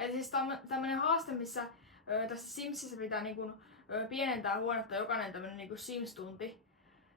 Eli siis tämmönen haaste, missä tässä Simsissä pitää niinku, pienentää huonetta jokainen tämmönen niinku Sims-tunti.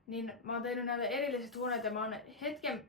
Niin mä oon tehnyt näitä erilliset huoneet ja mä oon hetken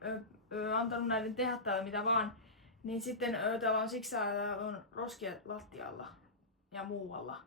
antanut näiden tehdä täällä mitä vaan. Niin sitten täällä on siksi täällä on roskia lattialla ja muualla.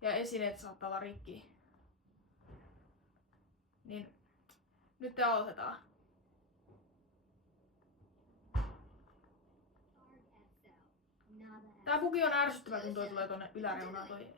Ja esineet saattaa olla rikki. Niin nyt te aloitetaan. Tää bugi on ärsyttävä, kun toi tulee tonne yläreunaan toi.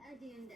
Adunda,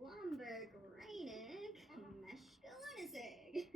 Lomberg, Reinig, Meshkalunisig.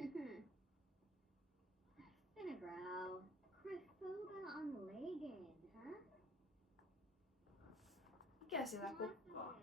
Finnegrau, Krifoga on Lagan, huh? Mikä siellä kukkaa?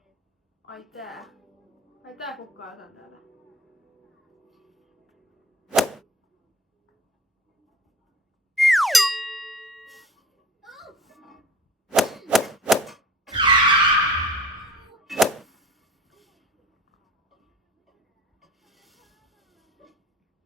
Ai tää. Ai tää kukkaa jotain täällä.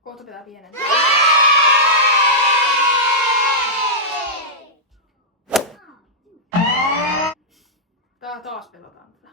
Kohta pitää pienentää. Tää taas pelataan tätä.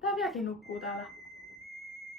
Tää vieläkin nukkuu täällä.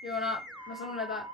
Joo, mä sanon näitä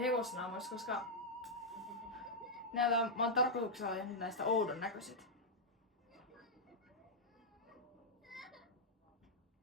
hevosnaamoista, koska mä oon tarkoituksella tehnyt näistä oudon näköiset.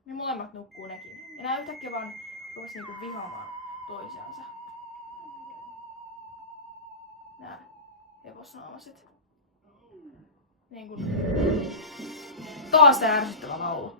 Ne molemmat nukkuu nekin. Ja nää yhtäkkiä vaan rupes niinku vihaamaan toisiansa. Nää hevosnaamaset. Niin kun... Taas tää ärsyttävä laulu.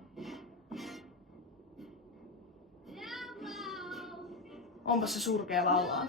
Onpas se surkea laulaa.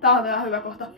Tää on tää hyvä kohta.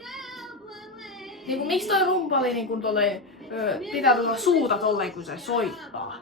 Niinku miksi toi rumpali niinku tolleen pitää tulla suuta tolleen kun se soittaa?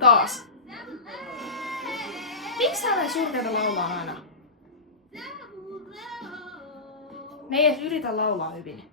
Taas. Miksi tää näin surkeita laulaa aina? Ne ei edes yritä laulaa hyvin.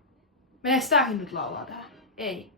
Meneekö tääkin nyt laulaa tähän? Ei.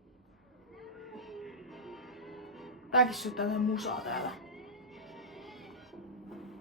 Tääkin syöttää tähän musaa täällä.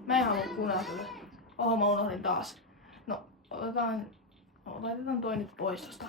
Mä en halua kuunnella tätä. Oho, mä unohdin taas. No, laitetaan toi nyt pois tosta.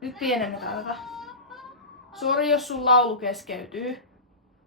Nyt pienennetään tätä. Sori jos sun laulu keskeytyy.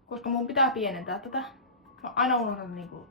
Koska mun pitää pienentää tätä. Mä aina unohdan niinku...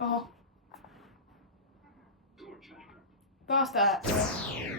Oho. Taas tää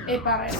epäreilu.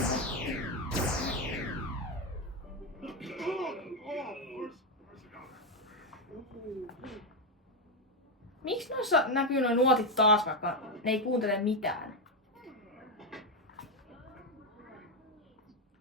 Miksi noissa näkyy nuo nuotit taas, vaikka ne ei kuuntele mitään?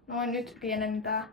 Noin, nyt pienentää.